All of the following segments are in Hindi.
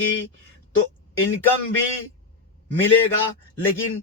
की तो इनकम भी मिलेगा, लेकिन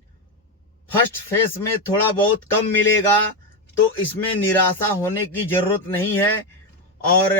फर्स्ट फेज में थोड़ा बहुत कम मिलेगा। तो इसमें निराशा होने की ज़रूरत नहीं है। और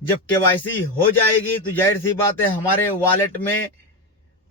जब केवाईसी हो जाएगी तो जाहिर सी बात है हमारे वॉलेट में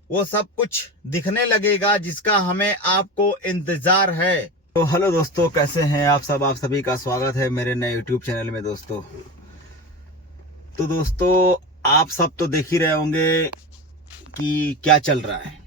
वो सब कुछ दिखने लगेगा जिसका हमें आपको इंतज़ार है। तो हेलो दोस्तों, कैसे हैं आप सब? आप सभी का स्वागत है मेरे नए यूट्यूब चैनल में दोस्तों। तो दोस्तों, आप सब तो देख ही रहे होंगे कि क्या चल रहा है।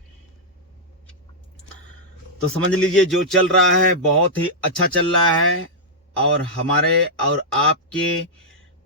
तो समझ लीजिए जो चल रहा है बहुत ही अच्छा चल रहा है, और हमारे और आपके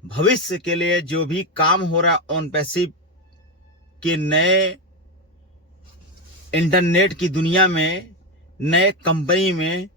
भविष्य के लिए जो भी काम हो रहा है ऑन पैसिव के नए इंटरनेट की दुनिया में, नए कंपनी में,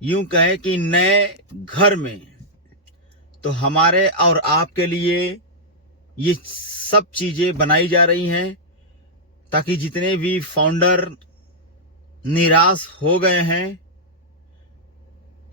यूं कहें कि नए घर में, तो हमारे और आपके लिए ये सब चीज़ें बनाई जा रही हैं ताकि जितने भी फाउंडर निराश हो गए हैं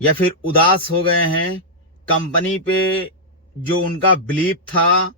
या फिर उदास हो गए हैं, कंपनी पे जो उनका बिलीव था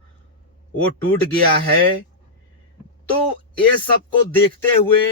वो टूट गया है, तो ये सब को देखते हुए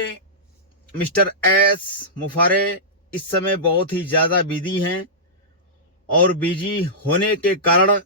मिस्टर एस मुफारे इस समय बहुत ही ज़्यादा बिजी हैं। और बिजी होने के कारण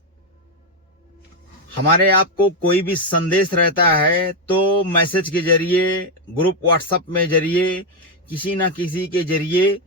हमारे आपको कोई भी संदेश रहता है तो मैसेज के जरिए, ग्रुप व्हाट्सएप में जरिए, किसी ना किसी के जरिए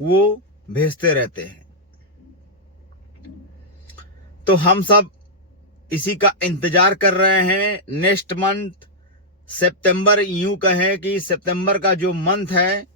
वो भेजते रहते हैं। तो हम सब इसी का इंतजार कर रहे हैं। नेक्स्ट मंथ सितंबर, यूं कहें कि सितंबर का जो मंथ है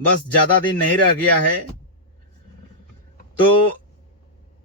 बस ज़्यादा दिन नहीं रह गया है। तो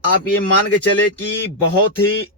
आप ये मान के चले कि बहुत ही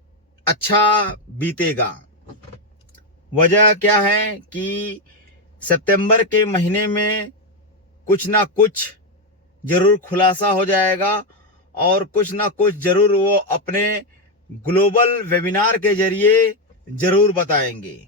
अच्छा बीतेगा। वजह क्या है कि सितंबर के महीने में कुछ ना कुछ ज़रूर खुलासा हो जाएगा और कुछ ना कुछ ज़रूर वो अपने ग्लोबल वेबिनार के ज़रिए ज़रूर बताएंगे।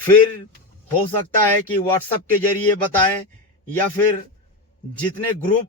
फिर हो सकता है कि व्हाट्सएप के ज़रिए बताएं या फिर जितने ग्रुप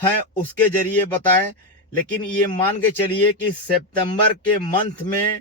हैं उसके ज़रिए बताएं, लेकिन ये मान के चलिए कि सितंबर के मंथ में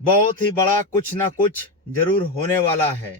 बहुत ही बड़ा कुछ ना कुछ ज़रूर होने वाला है।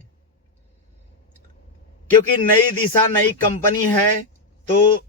क्योंकि नई दिशा, नई कंपनी है, तो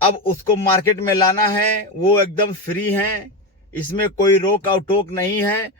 अब उसको मार्केट में लाना है, वो एकदम फ्री हैं, इसमें कोई रोक और टोक नहीं है।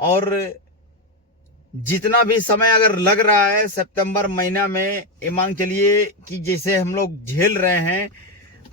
और जितना भी समय अगर लग रहा है सितंबर महीना में, ये मान चलिए कि जैसे हम लोग झेल रहे हैं,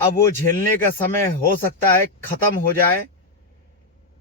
अब वो झेलने का समय हो सकता है ख़त्म हो जाए।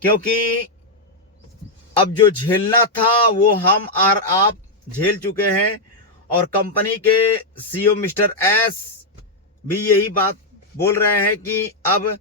क्योंकि अब जो झेलना था वो हम और आप झेल चुके हैं। और कंपनी के सीईओ मिस्टर एस भी यही बात बोल रहे हैं कि अब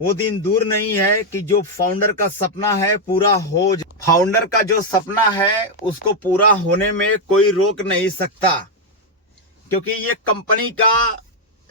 वो दिन दूर नहीं है कि जो फाउंडर का सपना है पूरा हो। फाउंडर का जो सपना है उसको पूरा होने में कोई रोक नहीं सकता, क्योंकि ये कंपनी का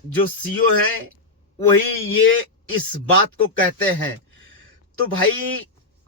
जो सीईओ है वही ये इस बात को कहते हैं। तो भाई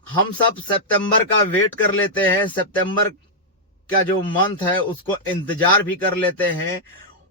हम सब सितंबर का वेट कर लेते हैं, सितंबर का जो मंथ है उसको इंतजार भी कर लेते हैं।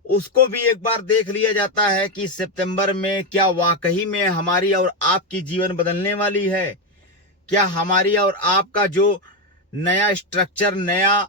उसको भी एक बार देख लिया जाता है कि सितंबर में क्या वाकई में हमारी और आपकी जीवन बदलने वाली है। क्या हमारी और आपका जो नया स्ट्रक्चर, नया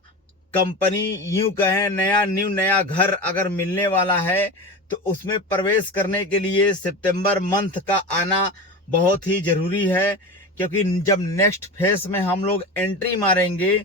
कंपनी, यूं कहें नया घर अगर मिलने वाला है तो उसमें प्रवेश करने के लिए सितंबर मंथ का आना बहुत ही ज़रूरी है। क्योंकि जब नेक्स्ट फेज में हम लोग एंट्री मारेंगे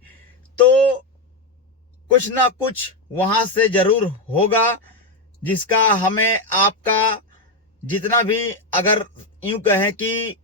तो कुछ ना कुछ वहाँ से ज़रूर होगा जिसका हमें आपका जितना भी, अगर यूं कहें कि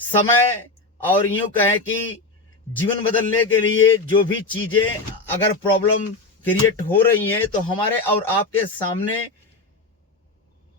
समय, और यूं कहें कि जीवन बदलने के लिए जो भी चीज़ें अगर प्रॉब्लम क्रिएट हो रही हैं, तो हमारे और आपके सामने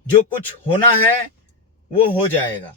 जो कुछ होना है वो हो जाएगा।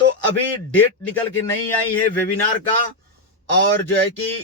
तो अभी डेट निकल के नहीं आई है वेबिनार का, और जो है कि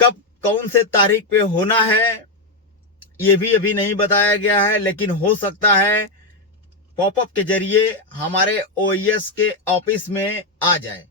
कब कौन से तारीख पे होना है ये भी अभी नहीं बताया गया है। लेकिन हो सकता है पॉपअप के जरिए हमारे ओईएस के ऑफिस में आ जाए।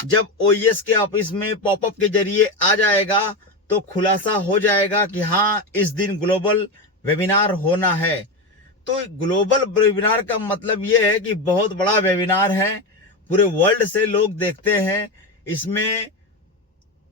जब ओईएस के ऑफिस में पॉपअप के जरिए आ जाएगा तो खुलासा हो जाएगा कि हाँ, इस दिन ग्लोबल वेबिनार होना है। तो ग्लोबल वेबिनार का मतलब ये है कि बहुत बड़ा वेबिनार है, पूरे वर्ल्ड से लोग देखते हैं। इसमें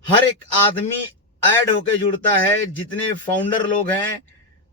हर एक आदमी ऐड होके जुड़ता है, जितने फाउंडर लोग हैं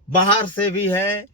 बाहर से भी हैं,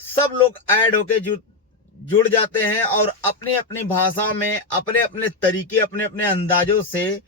सब लोग ऐड होके जुड़ जाते हैं और अपनी अपनी भाषा में अपने अपने तरीके अपने अपने अंदाजों से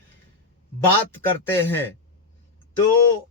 बात करते हैं। तो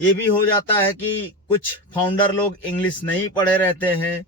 ये भी हो जाता है कि कुछ फाउंडर लोग इंग्लिश नहीं पढ़े रहते हैं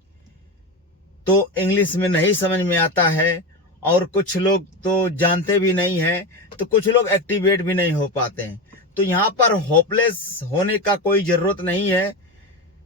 तो इंग्लिश में नहीं समझ में आता है, और कुछ लोग तो जानते भी नहीं हैं, तो कुछ लोग एक्टिवेट भी नहीं हो पाते हैं। तो यहाँ पर होपलेस होने का कोई ज़रूरत नहीं है,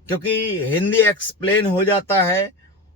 क्योंकि हिंदी एक्सप्लेन हो जाता है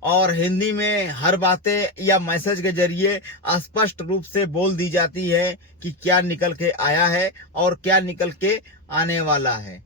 और हिंदी में हर बातें या मैसेज के जरिए स्पष्ट रूप से बोल दी जाती है कि क्या निकल के आया है और क्या निकल के आने वाला है।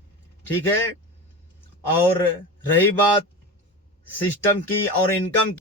ठीक है। और रही बात सिस्टम की और इनकम,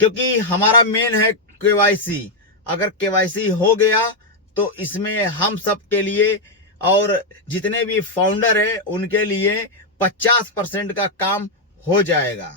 क्योंकि हमारा मेन है केवाईसी। अगर केवाईसी हो गया तो इसमें हम सब के लिए और जितने भी फाउंडर हैं उनके लिए 50% का काम हो जाएगा।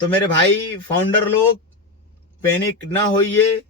तो मेरे भाई फाउंडर लोग पैनिक ना होइए।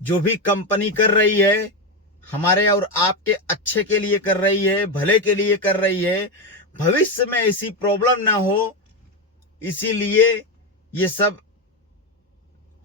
जो भी कंपनी कर रही है हमारे और आपके अच्छे के लिए कर रही है, भले के लिए कर रही है। भविष्य में ऐसी प्रॉब्लम ना हो, इसीलिए ये सब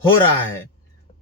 हो रहा है।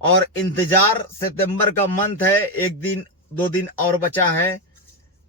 और इंतजार, सितंबर का मंथ है, 1 दिन 2 दिन और बचा है,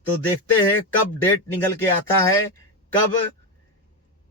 तो देखते हैं कब डेट निकल के आता है, कब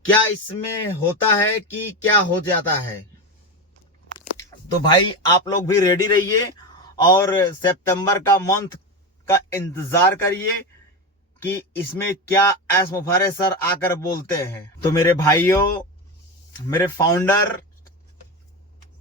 क्या इसमें होता है कि क्या हो जाता है। तो भाई आप लोग भी रेडी रहिए और सितंबर का मंथ का इंतजार करिए कि इसमें क्या एस मुफारे सर आकर बोलते हैं। तो मेरे भाइयों, मेरे फाउंडर,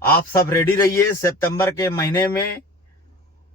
आप सब रेडी रहिए सितंबर के महीने में।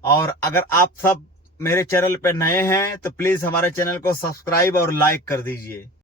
और अगर आप सब मेरे चैनल पे नए हैं तो प्लीज हमारे चैनल को सब्सक्राइब और लाइक कर दीजिए।